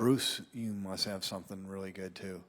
Bruce, you must have something really good too.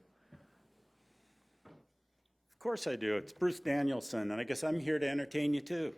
Of course I do. It's Bruce Danielson, and I guess I'm here to entertain you too.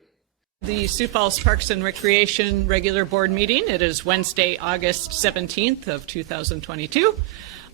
The Sioux Falls Parks and Recreation regular board meeting. It is Wednesday, August 17th of 2022.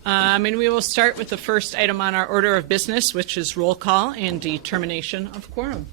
And we will start with the first item on our order of business, which is roll call and determination of quorum.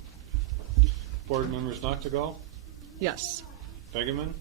Board members Noctegal? Yes. Begeman?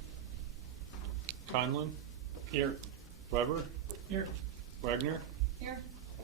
Conlon? Here. Weber? Here. Wagner? Here.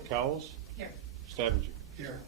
Cowles? Here. Stavinger? Here.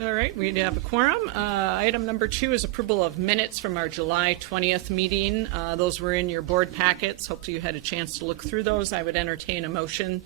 All right, we have a quorum. Item number 2 is approval of minutes from our July 20th meeting. Those were in your board packets. Hopefully you had a chance to look through those. I would entertain a motion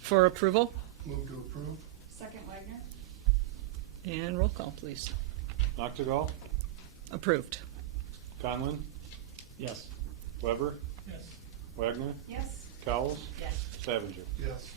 for approval. Move to approve. Second, Wagner. And roll call, please. Noctegal? Approved. Conlon? Yes. Weber? Yes. Wagner? Yes. Cowles? Yes. Stavinger? Yes.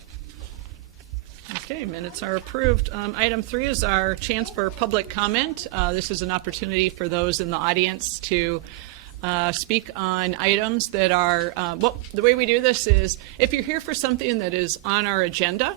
Okay, minutes are approved. Item 3 is our chance for public comment. This is an opportunity for those in the audience to speak on items that are, well, the way we do this is if you're here for something that is on our agenda,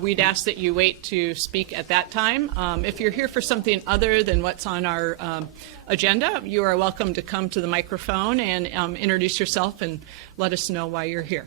we'd ask that you wait to speak at that time. If you're here for something other than what's on our agenda, you are welcome to come to the microphone and introduce yourself and let us know why you're here.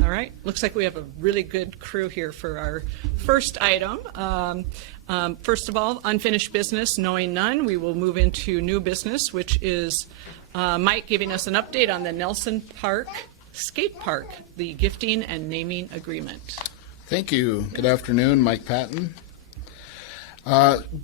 All right, looks like we have a really good crew here for our first item. First of all, unfinished business, knowing none, we will move into new business, which is Mike giving us an update on the Nelson Park Skate Park, the gifting and naming agreement. Thank you. Good afternoon, Mike Patton.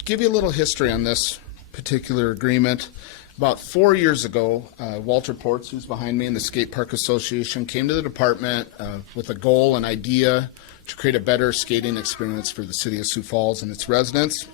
Give you a little history on this particular agreement. About 4 years ago, Walter Ports, who's behind me in the Skate Park Association, came to the department with a goal, an idea to create a better skating experience for the city of Sioux Falls and its residents.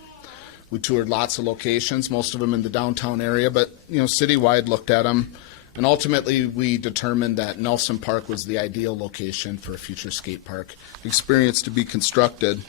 We toured lots of locations, most of them in the downtown area, but citywide looked at them. And ultimately, we determined that Nelson Park was the ideal location for a future skate park experience to be constructed.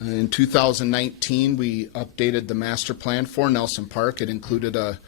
In 2019, we updated the master plan for Nelson Park. It included a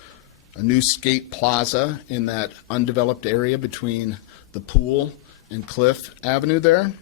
new skate plaza in that undeveloped area between the pool and Cliff Avenue there,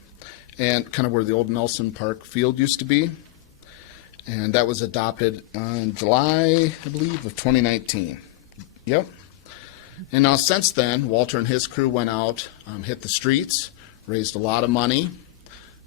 and kind of where the old Nelson Park field used to be. And that was adopted in July, I believe, of 2019. Yep. And now since then, Walter and his crew went out, hit the streets, raised a lot of money,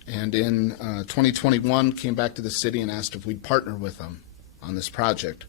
and in 2021 came back to the city and asked if we'd partner with them on this project,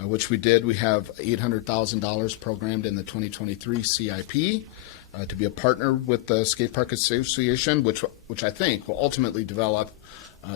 which we did. We have $800,000 programmed in the 2023 CIP to be a partner with the Skate Park Association, which I think will ultimately develop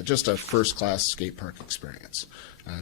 just a first-class skate park experience.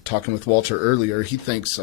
Talking with Walter earlier, he thinks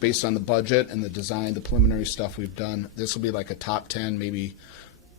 based on the budget and the design, the preliminary stuff we've done, this will be like a top 10, maybe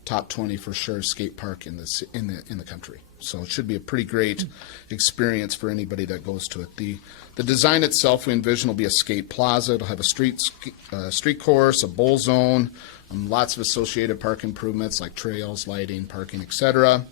top 20 for sure skate park in the country. So it should be a pretty great experience for anybody that goes to it. The design itself we envision will be a skate plaza. It'll have a street course, a bowl zone, lots of associated park improvements like trails, lighting, parking, etc.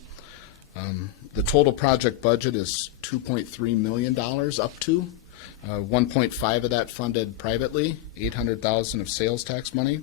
The total project budget is $2.3 million up to. 1.5 of that funded privately, $800,000 of sales tax money.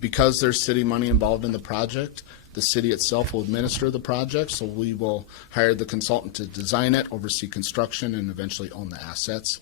Because there's city money involved in the project, the city itself will administer the project, so we will hire the consultant to design it, oversee construction, and eventually own the assets.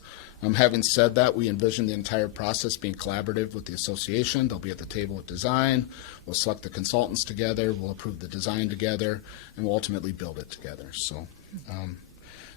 Having said that, we envision the entire process being collaborative with the association. They'll be at the table with design. We'll select the consultants together. We'll approve the design together, and we'll ultimately build it together. So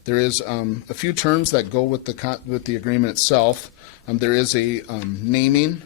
there is a few terms that go with the agreement itself. There is a naming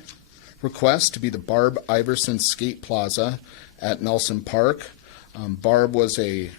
request to be the Barb Iverson Skate Plaza at Nelson Park. Barb was a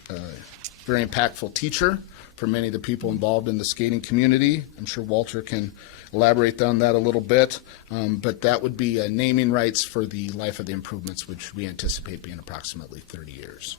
very impactful teacher for many of the people involved in the skating community. I'm sure Walter can elaborate on that a little bit, but that would be naming rights for the life of the improvements, which we anticipate being approximately 30 years.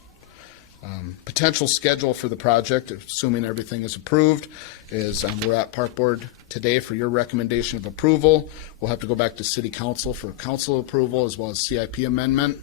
Potential schedule for the project, assuming everything is approved, is we're at Park Board today for your recommendation of approval. We'll have to go back to City Council for council approval as well as CIP amendment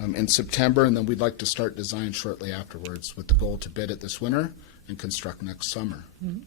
in September, and then we'd like to start design shortly afterwards with the goal to bid it this winter and construct next summer. Mm-hmm.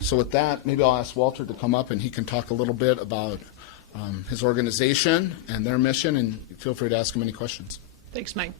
So with that, maybe I'll ask Walter to come up and he can talk a little bit about his organization and their mission, and feel free to ask him any questions. Thanks, Mike.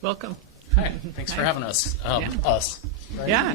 Welcome. Hi, thanks for having us. Yeah. Us. Yeah.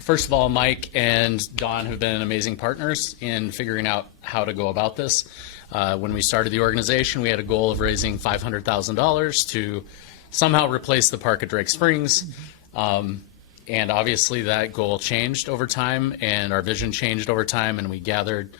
First of all, Mike and Don have been amazing partners in figuring out how to go about this. When we started the organization, we had a goal of raising $500,000 to somehow replace the park at Drake Springs. And obviously that goal changed over time, and our vision changed over time, and we gathered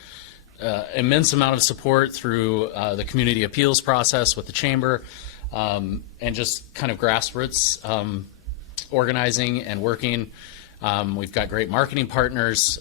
immense amount of support through the community appeals process with the chamber, and just kind of grassroots organizing and working. We've got great marketing partners.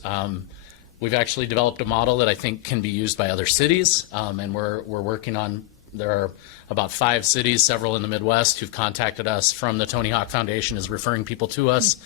We've actually developed a model that I think can be used by other cities, and we're working on. There are about 5 cities, several in the Midwest, who've contacted us from the Tony Hawk Foundation, is referring people to us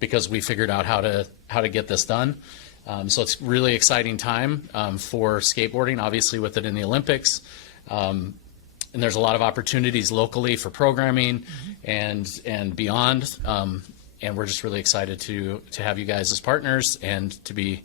because we figured out how to get this done. So it's really exciting time for skateboarding, obviously with it in the Olympics. And there's a lot of opportunities locally for programming and beyond. And we're just really excited to have you guys as partners and to be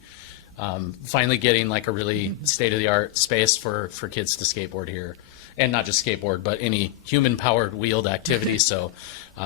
finally getting like a really state-of-the-art space for kids to skateboard here. And not just skateboard, but any human-powered wheeled activity. So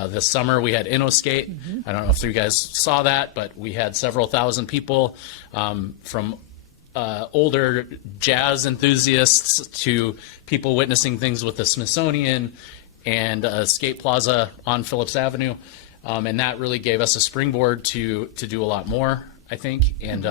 this summer we had InnoSkate. I don't know if you guys saw that, but we had several thousand people from older jazz enthusiasts to people witnessing things with the Smithsonian and Skate Plaza on Phillips Avenue. And that really gave us a springboard to do a lot more, I think, and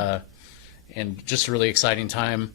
just a really exciting time.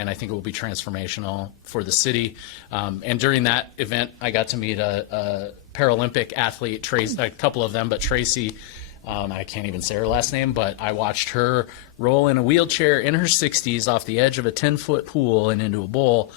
And I think it will be transformational for the city. And during that event, I got to meet a Paralympic athlete, Tracy, a couple of them, but Tracy, I can't even say her last name, but I watched her roll in a wheelchair in her 60s off the edge of a 10-foot pool and into a bowl.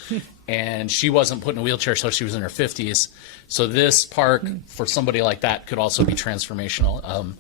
And she wasn't put in a wheelchair, so she was in her 50s. So this park, for somebody like that, could also be transformational.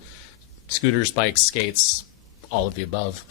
Scooters, bikes, skates, all of the above.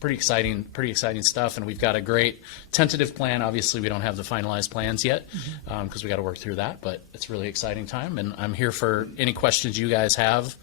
Pretty exciting stuff, and we've got a great tentative plan. Obviously, we don't have the finalized plans yet because we got to work through that, but it's a really exciting time, and I'm here for any questions you guys have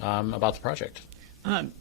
about the project.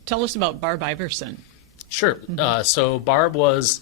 Tell us about Barb Iverson. Sure. So Barb was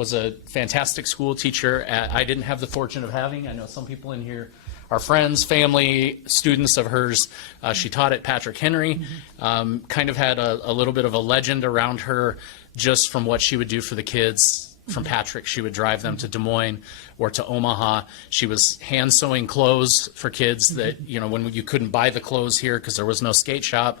a fantastic school teacher. I didn't have the fortune of having. I know some people in here are friends, family, students of hers. She taught at Patrick Henry, kind of had a little bit of a legend around her just from what she would do for the kids. From Patrick, she would drive them to Des Moines or to Omaha. She was hand sewing clothes for kids that, when you couldn't buy the clothes here because there was no skate shop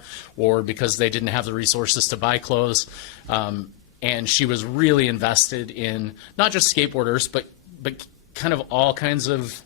or because they didn't have the resources to buy clothes. And she was really invested in not just skateboarders, but kind of all kinds of,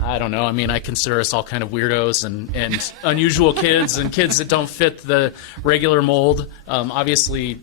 I don't know. I mean, I consider us all kind of weirdos and unusual kids and kids that don't fit the regular mold. Obviously,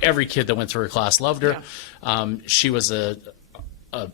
every kid that went through her class loved her. Yeah. She was a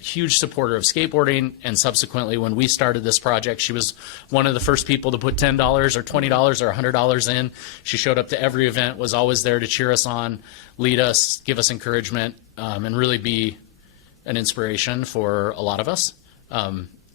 huge supporter of skateboarding, and subsequently, when we started this project, she was one of the first people to put $10 or $20 or $100 in. She showed up to every event, was always there to cheer us on, lead us, give us encouragement, and really be an inspiration for a lot of us.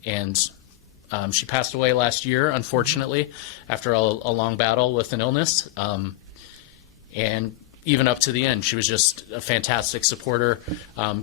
And she passed away last year, unfortunately, after a long battle with an illness. And even up to the end, she was just a fantastic supporter,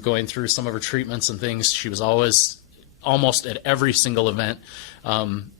going through some of her treatments and things. She was always almost at every single event. And,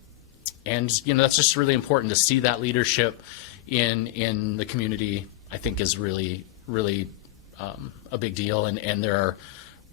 that's just really important to see that leadership in the community, I think is really, really a big deal. And there are,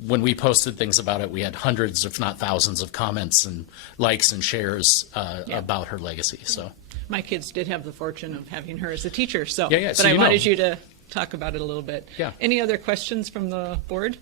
when we posted things about it, we had hundreds, if not thousands, of comments and likes and shares about her legacy. So My kids did have the fortune of having her as a teacher, so, Yeah, but so I you wanted know. you to talk about it a little bit. Yeah. Any other questions from the board?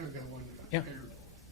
I've got one. Yeah.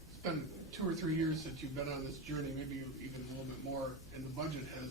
It's been 2 or 3 years since you've been on this journey, maybe even a little bit more, and the budget has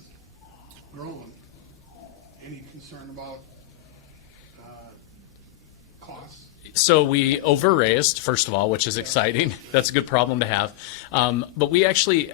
grown. Any concern about costs? So we overraised, first of all, which is exciting. That's a good problem to have. But we actually,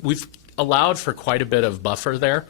we've allowed for quite a bit of buffer there.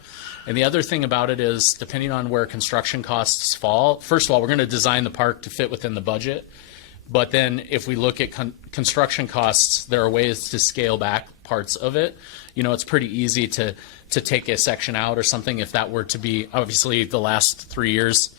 And the other thing about it is, depending on where construction costs fall, first of all, we're going to design the park to fit within the budget. But then if we look at construction costs, there are ways to scale back parts of it. It's pretty easy to take a section out or something if that were to be, obviously the last 3 years,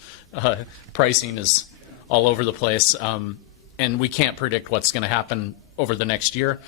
pricing is all over the place, and we can't predict what's going to happen over the next year.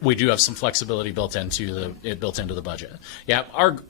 We do have some flexibility built into the budget. Yeah,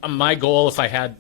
my goal, if I had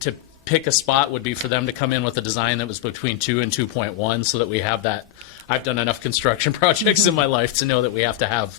to pick a spot, would be for them to come in with a design that was between 2 and 2.1, so that we have that. I've done enough construction projects in my life to know that we have to have,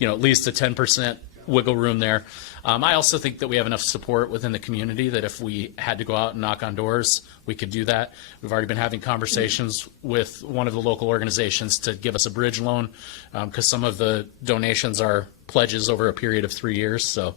at least a 10% wiggle room there. I also think that we have enough support within the community that if we had to go out and knock on doors, we could do that. We've already been having conversations with one of the local organizations to give us a bridge loan, because some of the donations are pledges over a period of 3 years. So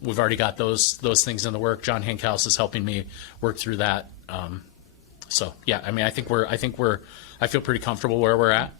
we've already got those things in the work. John Hinkhouse is helping me work through that. So yeah, I mean, I feel pretty comfortable where we're at.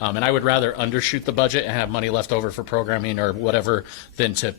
And I would rather undershoot the budget and have money left over for programming or whatever than to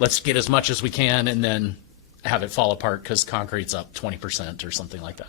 let's get as much as we can and then have it fall apart because concrete's up 20% or something like that.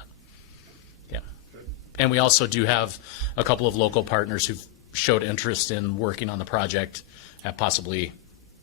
Yeah. And we also do have a couple of local partners who've showed interest in working on the project, possibly,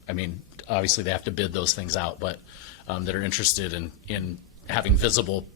I mean, obviously they have to bid those things out, but that are interested in having visible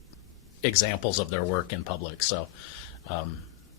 examples of their work in public. So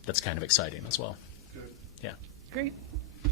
that's kind of exciting as well. Yeah. Great.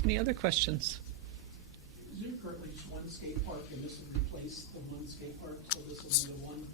Any other questions? Is there currently just one skate park, and this would replace the one skate park, so this will be the one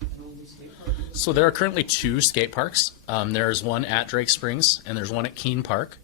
and only skate park? So there are currently 2 skate parks. There's one at Drake Springs and there's one at Keene Park.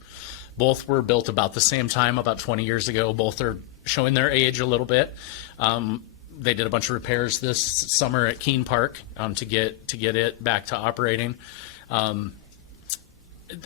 Both were built about the same time, about 20 years ago. Both are showing their age a little bit. They did a bunch of repairs this summer at Keene Park to get it back to operating.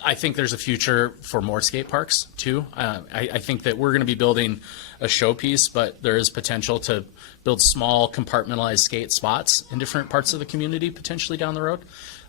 I think there's a future for more skate parks too. I think that we're going to be building a showpiece, but there is potential to build small compartmentalized skate spots in different parts of the community potentially down the road.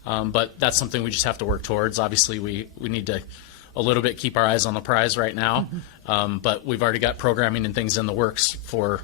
But that's something we just have to work towards. Obviously, we need to a little bit keep our eyes on the prize right now. But we've already got programming and things in the works for,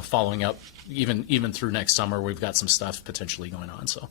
following up even through next summer. We've got some stuff potentially going on. So.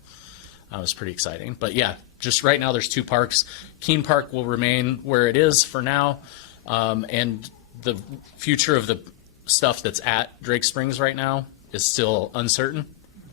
It's pretty exciting. But yeah, just right now there's 2 parks. Keene Park will remain where it is for now. And the future of the stuff that's at Drake Springs right now is still uncertain.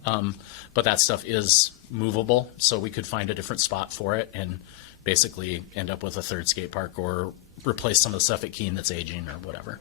But that stuff is movable, so we could find a different spot for it and basically end up with a 3rd skate park or replace some of the stuff at Keene that's aging or whatever.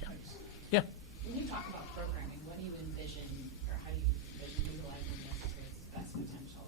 Yeah. Yeah. When you talk about programming, what do you envision, or how do you utilize its best potential?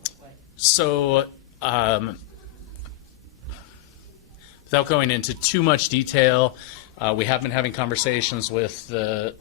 So, without going into too much detail, we have been having conversations with the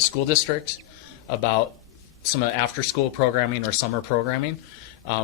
school district about some after-school programming or summer programming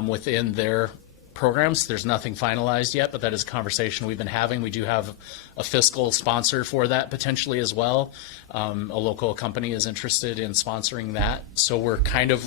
within their programs. There's nothing finalized yet, but that is a conversation we've been having. We do have a fiscal sponsor for that potentially as well. A local company is interested in sponsoring that. So we're kind of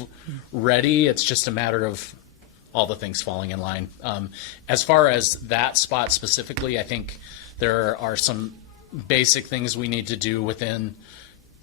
ready. It's just a matter of all the things falling in line. As far as that spot specifically, I think there are some basic things we need to do within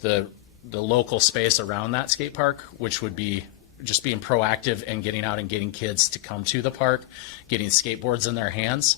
the local space around that skate park, which would be just being proactive and getting out and getting kids to come to the park, getting skateboards in their hands.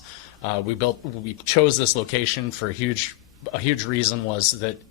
We chose this location for a huge reason was that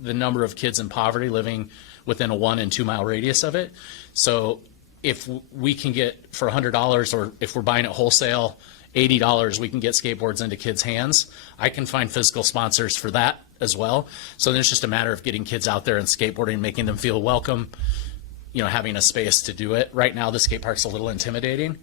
the number of kids in poverty living within a 1 and 2 mile radius of it. So if we can get for $100, or if we're buying it wholesale, $80, we can get skateboards into kids' hands. I can find physical sponsors for that as well. So then it's just a matter of getting kids out there and skateboarding, making them feel welcome, having a space to do it. Right now, the skate park's a little intimidating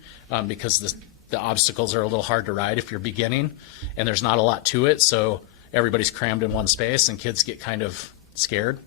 because the obstacles are a little hard to ride if you're beginning, and there's not a lot to it. So everybody's crammed in one space, and kids get kind of scared.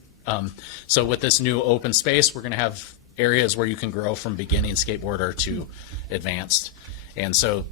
So with this new open space, we're going to have areas where you can grow from beginning skateboarder to advanced. And so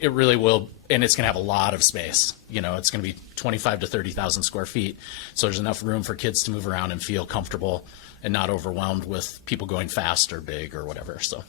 it really will, and it's going to have a lot of space. It's going to be 25 to 30,000 square feet. So there's enough room for kids to move around and feel comfortable and not overwhelmed with people going fast or big or whatever. So does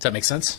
that make sense?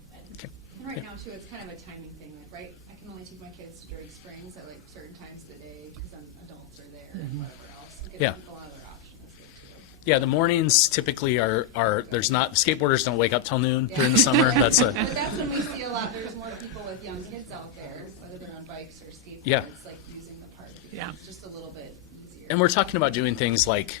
Okay. And right now too, it's kind of a timing thing. Right, I can only take my kids to Drake Springs at certain times of the day because adults are there and whatever else. It gives people another option is good too. Yeah, the mornings typically are there's not, skateboarders don't wake up till noon during the summer. But that's when we see a lot. There's more people with young kids out there, whether they're on bikes or skateboards, using the park. Yeah. It's just a little bit easier. And we're talking about doing things like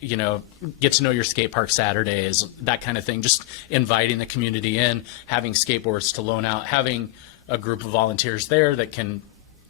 you know, get to know your skate park Saturdays, that kind of thing. Just inviting the community in, having skateboards to loan out, having a group of volunteers there that can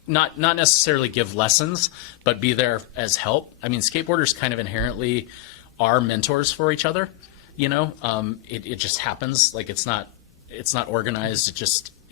not necessarily give lessons, but be there as help. I mean, skateboarders kind of inherently are mentors for each other. You know, it just happens. Like it's not organized. It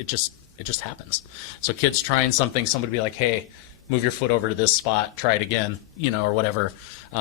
just happens. So kids trying something, somebody be like, hey, move your foot over to this spot, try it again, you know, or whatever.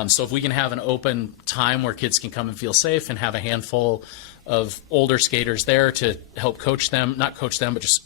So if we can have an open time where kids can come and feel safe and have a handful of older skaters there to help coach them, not coach them, but just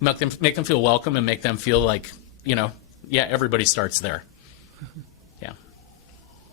make them feel welcome and make them feel like, you know, yeah, everybody starts there. Yeah.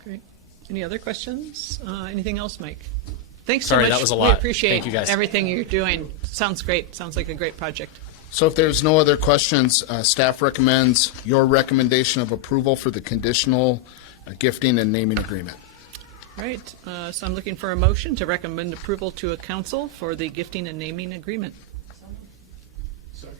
Great. Any other questions? Anything else, Mike? Thanks so Sorry, much. that was a We lot. appreciate Thank you, guys. everything you're doing. Sounds great. Sounds like a great project. So if there's no other questions, staff recommends your recommendation of approval for the conditional gifting and naming agreement. Right. So I'm looking for a motion to recommend approval to a council for the gifting and naming agreement. Second.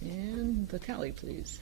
And the tally, please.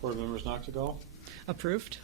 Board members Noctigal, Approved.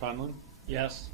Conlon, Yes.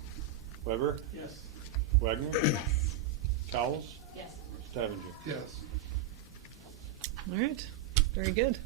Weber, Yes. Wagner, Yes. Cowles, Yes. Stavinger. Yes. All right. Very good.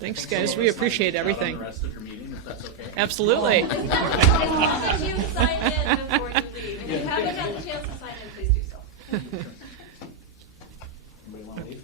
Thanks, guys. We appreciate everything. The rest of your meeting, if that's okay. Absolutely. As long as you sign in before you leave. If you haven't had the chance to sign in, please do so. Anybody want to leave?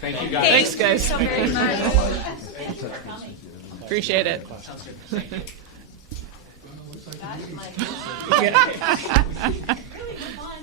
Thank you, guys. Thanks, guys. Thank you so very much. Thank you for coming. Appreciate it. Sounds good. Thank you. That might really good fun.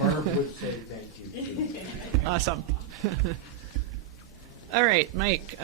Barb would say thank you. Awesome. All right, Mike,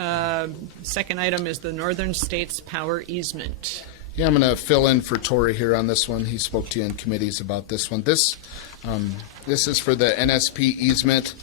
second item is the Northern States Power Easement. Yeah, I'm going to fill in for Tori here on this one. He spoke to you in committees about this one. This is for the NSP easement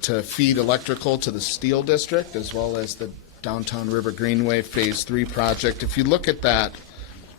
to feed electrical to the Steel District as well as the Downtown River Greenway Phase 3 project. If you look at that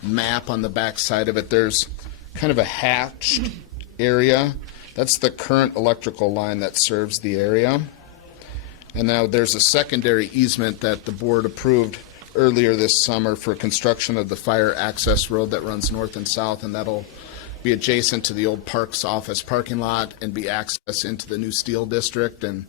map on the back side of it, there's kind of a hatched area. That's the current electrical line that serves the area. And now there's a secondary easement that the board approved earlier this summer for construction of the fire access road that runs north and south, and that'll be adjacent to the old Parks office parking lot and be access into the new Steel District and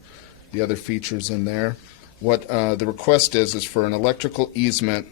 the other features in there. What the request is for an electrical easement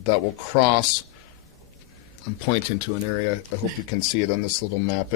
that will cross. I'm pointing to an area. I hope you can see it on this little map.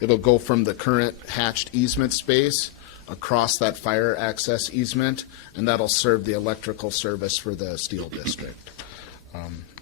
It'll go from the current hatched easement space across that fire access easement, and that'll serve the electrical service for the Steel District.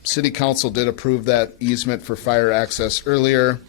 City Council did approve that easement for fire access earlier,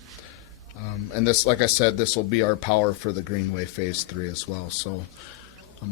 and this, like I said, this will be our power for the Greenway Phase 3 as well. So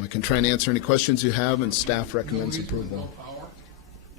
I can try and answer any questions you have, and staff recommends approval. Power.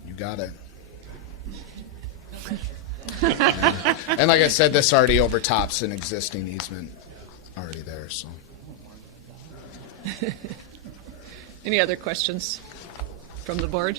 You got it. And like I said, this already overtops an existing easement already there, so. Any other questions from the board?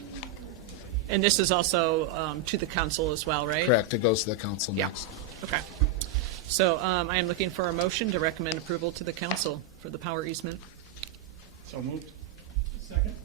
And this is also to the council as well, right? Correct, it goes to the council Yeah. next. Okay. So I am looking for a motion to recommend approval to the council for the power easement. So moved. Second.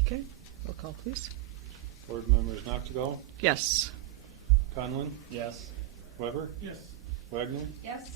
Okay, roll call, please. Board members Noctigal, Yes. Conlon, Yes. Weber, Yes. Wagner, Yes.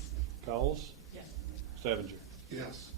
Cowles, Yes. Stavinger. Yes.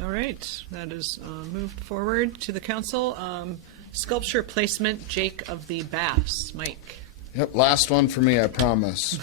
All right, that is moved forward to the council. Sculpture placement, Jake of the Bass. Mike. Yep, last one for me, I promise.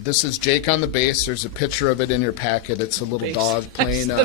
This is Jake on the base. There's a picture of it in your packet. It's a little Base. dog playing. No,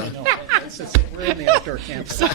we're in the outdoor campus. Is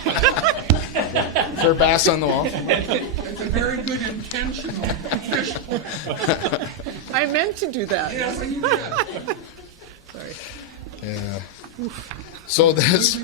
there a bass on the wall? It's a very good intentional fish play. I meant to do that. Yes, you did. Sorry. Yeah. So this,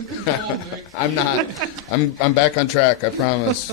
I'm back on track, I promise.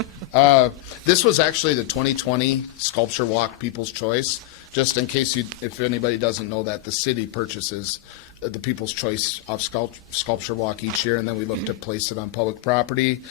This was actually the 2020 Sculpture Walk People's Choice. Just in case if anybody doesn't know that, the city purchases the People's Choice of Sculpture Walk each year, and then we look to place it on public property.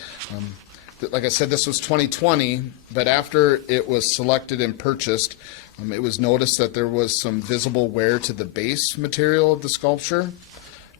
Like I said, this was 2020, but after it was selected and purchased, it was noticed that there was some visible wear to the base material of the sculpture.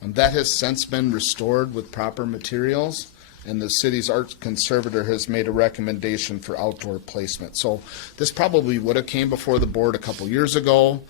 That has since been restored with proper materials, and the city's art conservator has made a recommendation for outdoor placement. So this probably would have came before the board a couple years ago,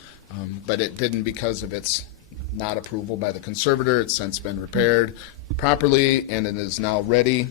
but it didn't because of its not approval by the conservator. It's since been repaired properly, and it is now ready.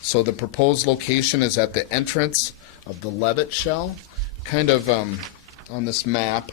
So the proposed location is at the entrance of the Levitt Shell, kind of on this map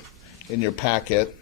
in your packet.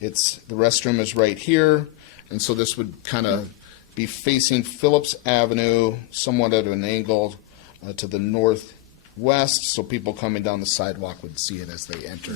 The restroom is right here, and so this would kind of be facing Phillips Avenue, somewhat at an angle to the northwest, so people coming down the sidewalk would see it as they enter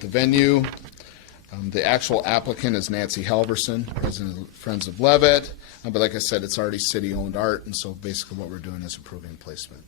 the venue. The actual applicant is Nancy Halverson, president of Friends of Levitt, but like I said, it's already city-owned art, and so basically what we're doing is approving placement.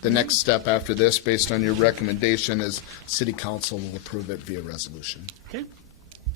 The next step after this, based on your recommendation, is City Council will approve it via resolution. Okay.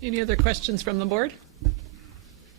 Any other questions from the board?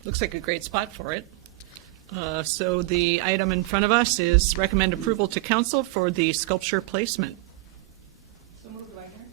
Looks like a great spot for it. So the item in front of us is recommend approval to council for the sculpture placement. So moved, Wagner.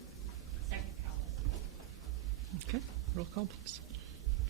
Second, Callis. Okay, roll call, please.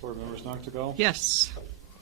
Board members Noctigal? Yes.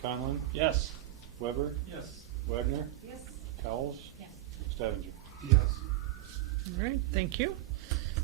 Conlon? Yes. Weber? Yes. Wagner? Yes. Cowles? Yes. Stavanger? Yes. All right, thank you.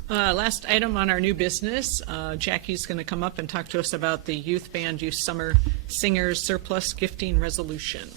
Last item on our new business, Jackie's going to come up and talk to us about the Youth Band Youth Summer Singers Surplus Gifting Resolution.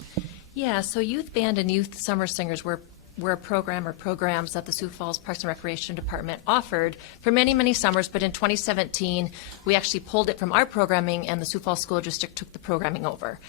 Yeah, so Youth Band and Youth Summer Singers were a program or programs that the Sioux Falls Parks and Recreation Department offered for many, many summers, but in 2017, we actually pulled it from our programming and the Sioux Falls School District took the programming over.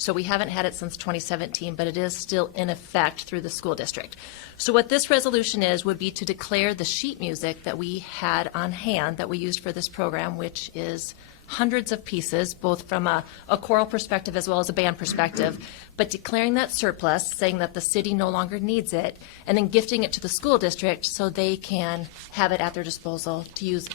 So we haven't had it since 2017, but it is still in effect through the school district. So what this resolution is would be to declare the sheet music that we had on hand that we used for this program, which is hundreds of pieces, both from a choral perspective as well as a band perspective, but declaring that surplus, saying that the city no longer needs it, and then gifting it to the school district so they can have it at their disposal to use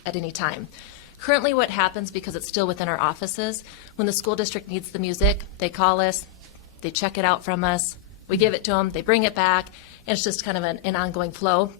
at any time. Currently what happens, because it's still within our offices, when the school district needs the music, they call us, they check it out from us, we give it to them, they bring it back, and it's just kind of an ongoing flow.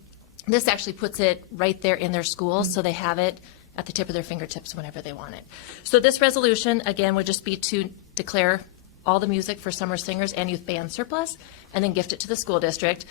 This actually puts it right there in their schools, so they have it at the tip of their fingertips whenever they want it. So this resolution, again, would just be to declare all the music for summer singers and youth band surplus, and then gift it to the school district.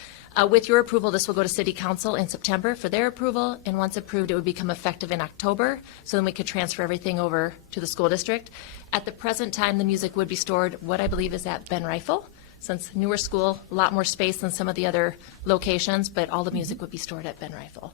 With your approval, this will go to City Council in September for their approval, and once approved, it would become effective in October, so then we could transfer everything over to the school district. At the present time, the music would be stored, what I believe is at Ben Rifle, since newer school, a lot more space than some of the other locations, but all the music would be stored at Ben Rifle.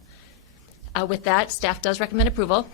With that, staff does recommend approval.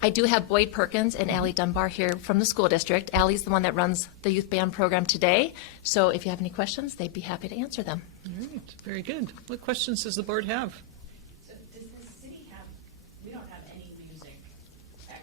I do have Boyd Perkins and Allie Dunbar here from the school district. Allie's the one that runs the youth band program today, so if you have any questions, they'd be happy to answer them. All right, very good. What questions does the board have? So does the city have, we don't have any music,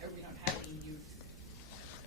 or we don't have any youth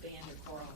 band or choral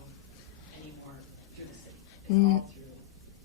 anymore through the city? It's all through.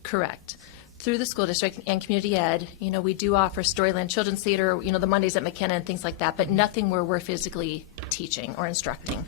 Correct. Through the school district and community ed, we do offer Storyland Children's Theater, the Mondays at McKenna and things like that, but nothing where we're physically teaching or instructing.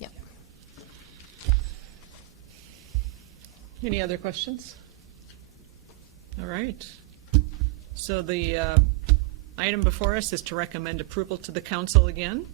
Yep. Any other questions? All right. So the item before us is to recommend approval to the council again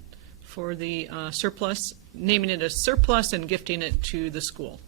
for the surplus, naming it a surplus and gifting it to the school.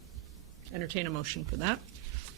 Entertain a motion for that.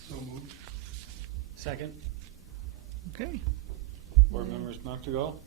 So moved. Second. Okay. Board members Noctigal?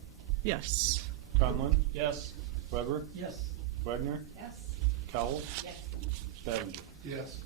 Yes. Conlon? Yes. Weber? Yes. Wagner? Yes. Cowles? Yes. Stavanger? Yes.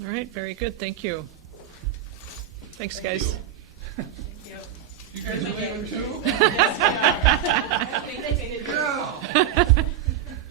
All right, very good. Thank you. Thanks, guys. Thank you. You guys are leaving too? Yeah.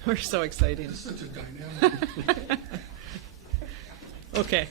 We're so excited. It's such a dynamic. Okay.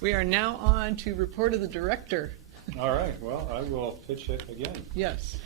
We are now on to report of the director. All right, well, I will pitch it again. Yes.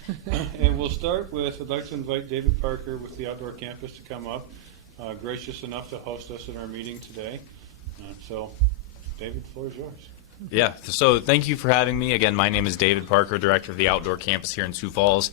And we'll start with, I'd like to invite David Parker with the Outdoor Campus to come up, gracious enough to host us in our meeting today. So, David, the floor is yours. Yeah, so thank you for having me. Again, my name is David Parker, Director of the Outdoor Campus here in Sioux Falls.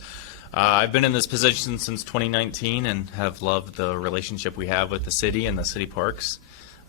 I've been in this position since 2019 and have loved the relationship we have with the city and the city parks.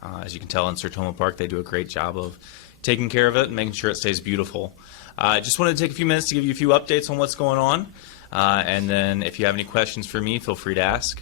As you can tell in Sertoma Park, they do a great job of taking care of it and making sure it stays beautiful. I just wanted to take a few minutes to give you a few updates on what's going on, and then if you have any questions for me, feel free to ask.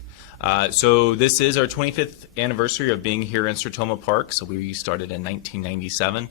So this is our 25th anniversary of being here in Sertoma Park. So we started in 1997.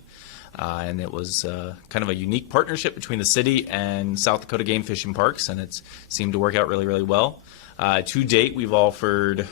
And it was kind of a unique partnership between the city and South Dakota Game Fish and Parks, and it's seemed to work out really, really well. To date, we've offered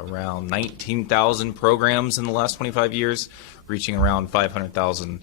around 19,000 programs in the last 25 years, reaching around 500,000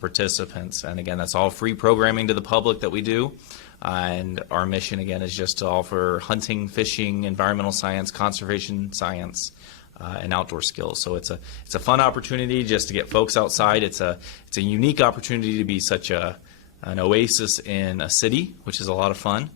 participants. And again, that's all free programming to the public that we do. And our mission, again, is just to offer hunting, fishing, environmental science, conservation science, and outdoor skills. So it's a fun opportunity just to get folks outside. It's a unique opportunity to be such an oasis in a city, which is a lot of fun,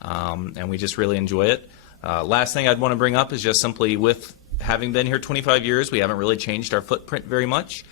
and we just really enjoy it. Last thing I'd want to bring up is just simply with having been here 25 years, we haven't really changed our footprint very much.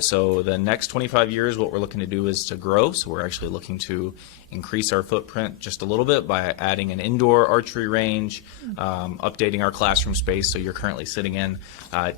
So the next 25 years, what we're looking to do is to grow. So we're actually looking to increase our footprint just a little bit by adding an indoor archery range, updating our classroom space. So you're currently sitting in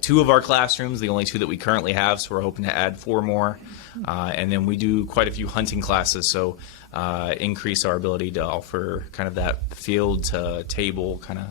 2 of our classrooms, the only 2 that we currently have. So we're hoping to add 4 more. And then we do quite a few hunting classes. So increase our ability to offer kind of that field to table kind of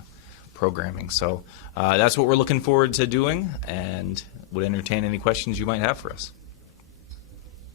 programming. So that's what we're looking forward to doing, and would entertain any questions you might have for us.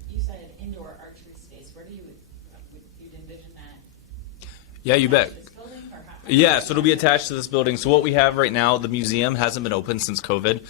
You said indoor archery space. Where do you'd envision that? Yeah, you bet. This building, or how? Yeah, so it'll be attached to this building. So what we have right now, the museum hasn't been open since COVID.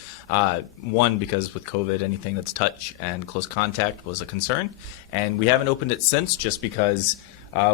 One, because with COVID, anything that's touch and close contact was a concern. And we haven't opened it since just because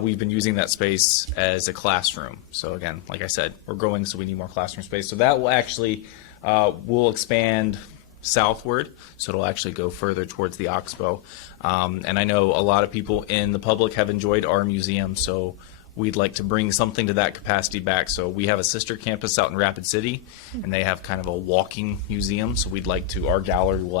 we've been using that space as a classroom. So again, like I said, we're growing, so we need more classroom space. So that will actually, we'll expand southward, so it'll actually go further towards the Oxbow. And I know a lot of people in the public have enjoyed our museum, so we'd like to bring something to that capacity back. So we have a sister campus out in Rapid City, and they have kind of a walking museum, so we'd like to, our gallery will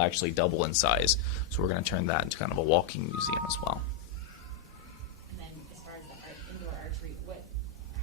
actually double in size. So we're going to turn that into kind of a walking museum as well. And then as far as the indoor archery,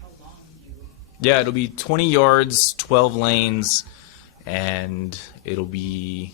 how long do you? Yeah, it'll be 20 yards, 12 lanes, and it'll be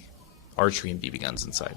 archery and BB guns inside.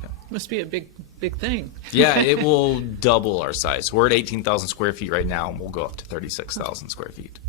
Yeah. Must be a big thing. Yeah, it will double our size. We're at 18,000 square feet right now, and we'll go up to 36,000 square feet.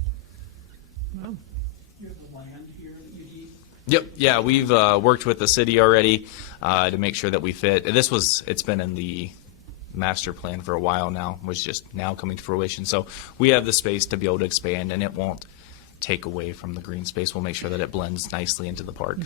Wow. You have the land here that you need? Yep, yeah, we've worked with the city already to make sure that we fit. It's been in the master plan for a while now, was just now coming to fruition. So we have the space to be able to expand, and it won't take away from the green space. We'll make sure that it blends nicely into the park.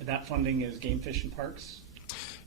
And that funding is Game Fish and Parks?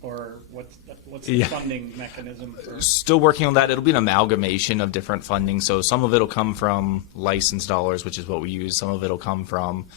Or what's the funding mechanism for? Still working on that. It'll be an amalgamation of different funding. So some of it will come from license dollars, which is what we use. Some of it will come from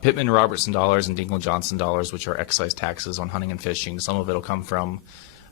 Pittman Robertson dollars and Dingle Johnson dollars, which are excise taxes on hunting and fishing. Some of it will come from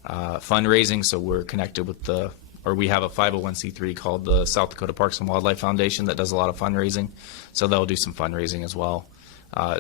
fundraising. So we're connected with we have a 501c3 called the South Dakota Parks and Wildlife Foundation that does a lot of fundraising. So they'll do some fundraising as well.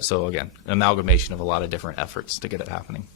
So again, an amalgamation of a lot of different efforts to get it happening.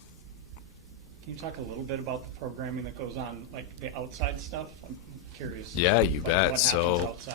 Can you talk a little bit about the programming that goes on, like the outside stuff? I'm curious. Yeah, you bet. What So, happens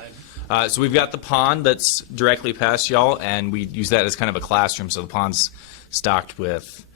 outside? so we've got the pond that's directly past y'all, and we use that as kind of a classroom. So the pond's stocked with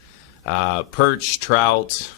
perch, trout,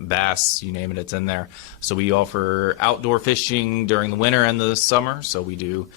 bass, you name it, it's in there. So we offer outdoor fishing during the winter and the summer. So we do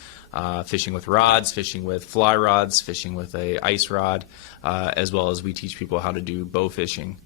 fishing with rods, fishing with fly rods, fishing with a ice rod, as well as we teach people how to do bow fishing.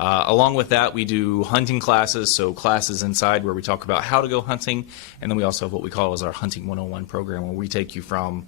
Along with that, we do hunting classes, so classes inside where we talk about how to go hunting, and then we also have what we call as our Hunting 101 program, where we take you from,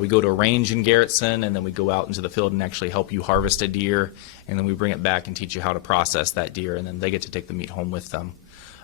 we go to a range in Garrettson, and then we go out into the field and actually help you harvest a deer, and then we bring it back and teach you how to process that deer, and then they get to take the meat home with them.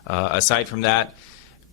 Aside from that,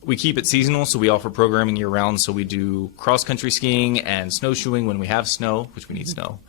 we keep it seasonal, so we offer programming year-round, so we do cross-country skiing and snowshoeing when we have snow, which we need snow.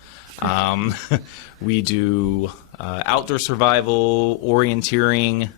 We do outdoor survival, orienteering.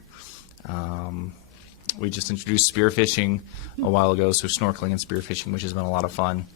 We just introduced spearfishing a while ago, so snorkeling and spearfishing, which has been a lot of fun.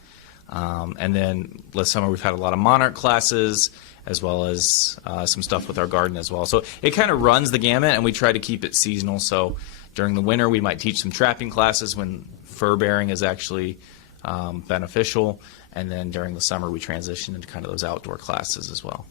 And then last summer we've had a lot of monarch classes, as well as some stuff with our garden as well. So it kind of runs the gamut, and we try to keep it seasonal. So during the winter we might teach some trapping classes when fur bearing is actually beneficial. And then during the summer, we transition into kind of those outdoor classes as well.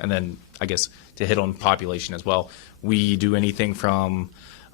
And then, I guess, to hit on population as well, we do anything from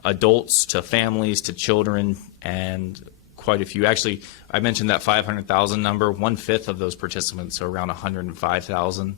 adults to families to children, and quite a few. Actually, I mentioned that 500,000 number. 1/5 of those participants, so around 105,000,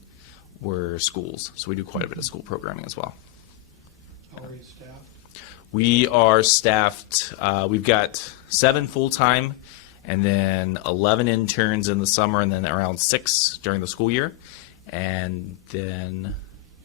were schools. So we do quite a bit of school programming as well. How are you staffed? We are staffed. We've got 7 full-time, and then 11 interns in the summer, and then around 6 during the school year. And then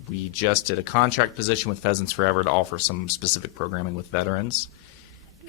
we just did a contract position with Pheasants Forever to offer some specific programming with veterans.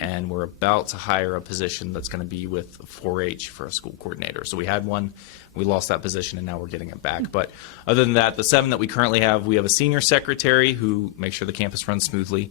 And we're about to hire a position that's going to be with 4-H for a school coordinator. So we had one, we lost that position, and now we're getting it back. But other than that, the 7 that we currently have, we have a senior secretary who makes sure the campus runs smoothly.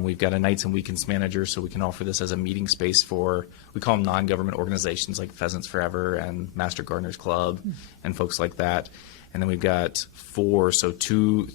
We've got a nights and weekends manager, so we can offer this as a meeting space for, we call them non-government organizations like Pheasants Forever and Master Gardeners Club and folks like that. And then we've got 4, so 2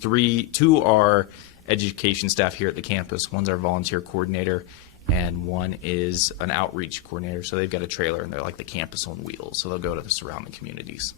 are education staff here at the campus. One's our volunteer coordinator, and one is an outreach coordinator. So they've got a trailer, and they're like the campus on wheels. So they'll go to the surrounding communities.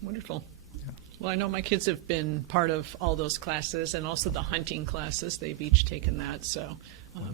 Wonderful. Well, I know my kids have been part of all those classes and also the hunting classes. They've each taken that. So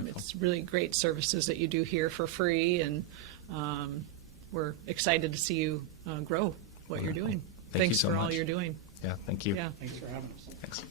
it's really great services that you do here for free, and we're excited to see you grow what you're doing. Thank you Thanks so for all much. you're doing. Yeah, thank you. Yeah. Thanks for having us. Thanks.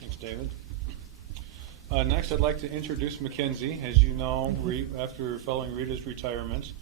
Thanks, David. Next, I'd like to introduce Mackenzie. As you know, after following Rita's retirement,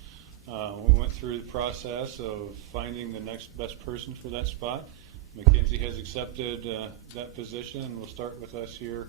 we went through the process of finding the next best person for that spot. Mackenzie has accepted that position and will start with us here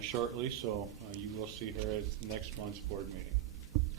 shortly, so you will see her at next month's board meeting.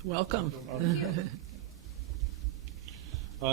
Welcome.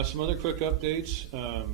Some other quick updates.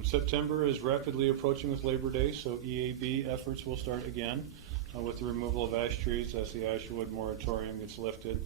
September is rapidly approaching with Labor Day, so EAB efforts will start again with the removal of ash trees as the Ashwood moratorium gets lifted.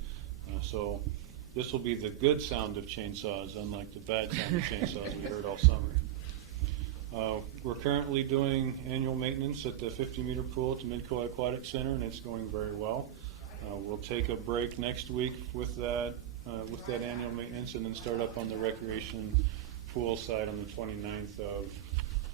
So this will be the good sound of chainsaws, unlike the bad sound of chainsaws we heard all summer. We're currently doing annual maintenance at the 50-meter pool at the Midco Aquatic Center, and it's going very well. We'll take a break next week with that annual maintenance, and then start up on the recreation pool side on the 29th of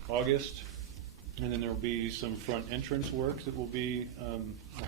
August. And then there will be some front entrance work that will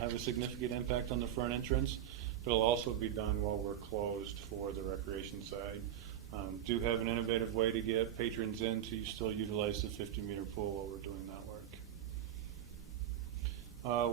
have a significant impact on the front entrance, but it'll also be done while we're closed for the recreation side. Do have an innovative way to get patrons in to still utilize the 50-meter pool while we're doing that work.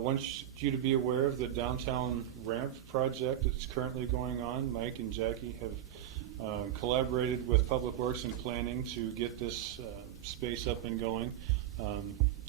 Want you to be aware of the downtown ramp project that's currently going on. Mike and Jackie have collaborated with Public Works and Planning to get this space up and going.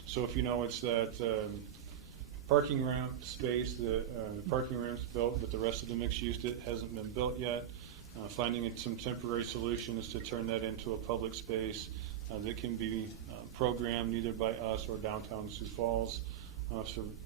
So if you know, it's that parking ramp space, the parking ramp's built, but the rest of the mixed use hasn't been built yet. Finding some temporary solution is to turn that into a public space that can be programmed either by us or downtown Sioux Falls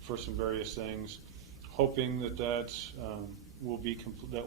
for some various things. Hoping that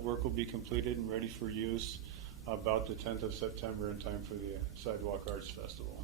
work will be completed and ready for use about the 10th of September in time for the Sidewalk Arts Festival.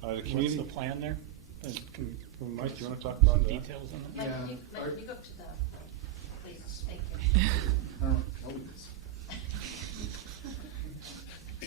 What's the plan there? Mike, do you want to talk about that? Details on that? Let you go to the, please, thank you.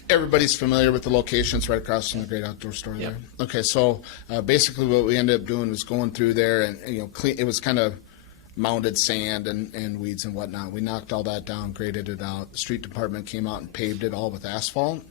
Everybody's familiar with the locations right across from the Great Outdoor Store there. Okay, so basically what we ended up doing was going through there, and it was kind of mounded sand and weeds and whatnot. We knocked all that down, graded it out. The street department came out and paved it all with asphalt.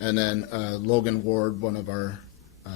And then Logan Ward, one of our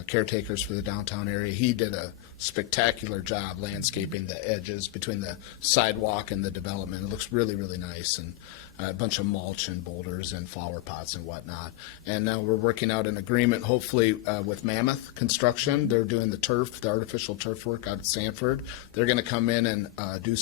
caretakers for the downtown area, he did a spectacular job landscaping the edges between the sidewalk and the development. It looks really, really nice, and a bunch of mulch and boulders and flower pots and whatnot. And now we're working out an agreement, hopefully, with Mammoth Construction. They're doing the artificial turf work out at Sanford. They're going to come in and do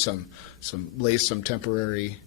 lay some temporary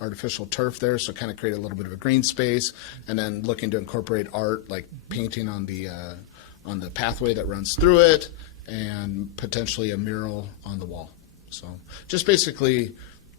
artificial turf there, so kind of create a little bit of a green space, and then looking to incorporate art, like painting on the pathway that runs through it, and potentially a mural on the wall. So just basically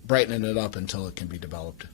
brightening it up until it can be developed.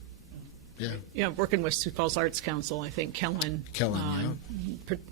Yeah. Yeah, working with Sioux Falls Arts Council, I think Kellen,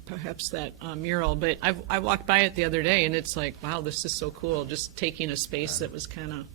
perhaps that mural. But I walked by it the other day, and it's like, wow, this is so cool. Just taking a space that was kind of,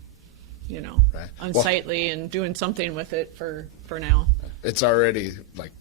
unsightly and doing something with it for now. It's already like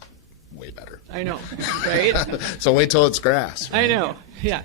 way better. I know, right? So wait till it's grass. Right? I know, yeah.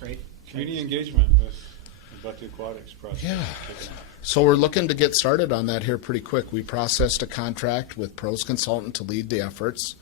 Great. Community engagement with about the Aquatics Project. Yeah. So we're looking to get started on that here pretty quick. We processed a contract with Pros Consultant to lead the efforts,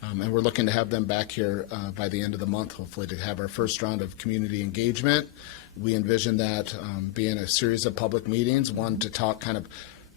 and we're looking to have them back here by the end of the month, hopefully, to have our first round of community engagement. We envision that being a series of public meetings, one to talk kind of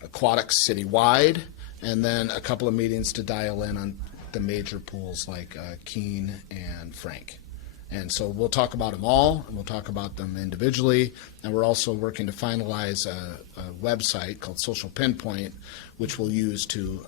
aquatics citywide, and then a couple of meetings to dial in on the major pools like Keene and Frank. And so we'll talk about them all, and we'll talk about them individually, and we're also working to finalize a website called Social Pinpoint, which we'll use to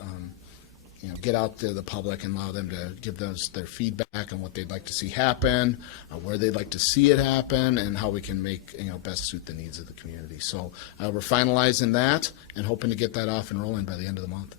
get out to the public and allow them to give us their feedback on what they'd like to see happen, where they'd like to see it happen, and how we can make best suit the needs of the community. So we're finalizing that and hoping to get that off and rolling by the end of the month.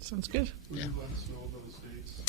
Sounds good. Will you let us know those dates?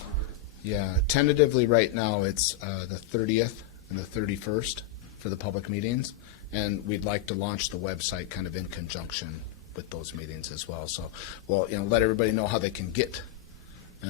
Yeah, tentatively right now it's the 30th and the 31st for the public meetings, and we'd like to launch the website kind of in conjunction with those meetings as well. So we'll let everybody know how they can get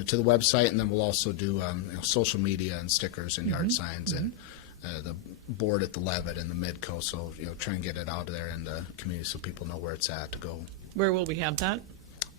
to the website, and then we'll also do social media and stickers and yard signs and the board at the Levitt and the Midco. So try and get it out there in the community so people know where it's at to go. Where will we have that?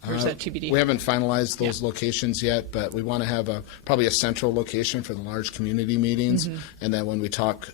Or is that TBD? We haven't finalized those locations yet, but we want to have probably a central location for the large community meetings. And then when we talk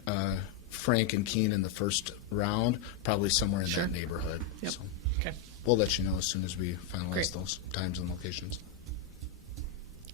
Frank and Keene in the first round, probably somewhere in that neighborhood. Yep. So Okay. we'll let you know as soon as we finalize Great. those times and locations.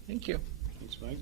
Thank you. Thanks, Mike.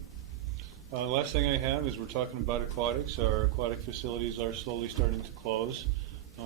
Last thing I have is we're talking about aquatics. Our aquatic facilities are slowly starting to close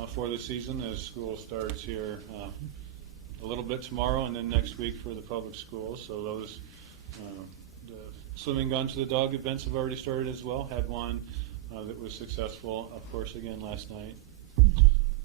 for the season as school starts here a little bit tomorrow and then next week for the public schools. So those the swimming gun to the dog events have already started as well. Had one that was successful, of course, again last night.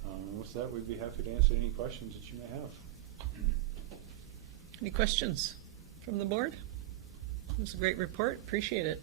And with that, we'd be happy to answer any questions that you may have. Any questions from the board? It was a great report. Appreciate it.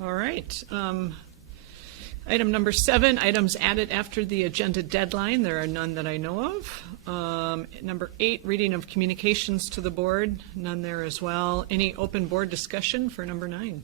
All right. Item number 7, items added after the agenda deadline. There are none that I know of. Number 8, reading of communications to the board. None there as well. Any open board discussion for number 9?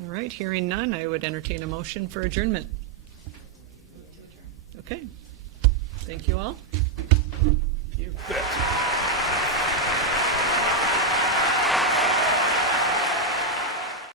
All right. Hearing none, I would entertain a motion for adjournment. Okay. Thank you all. You bet.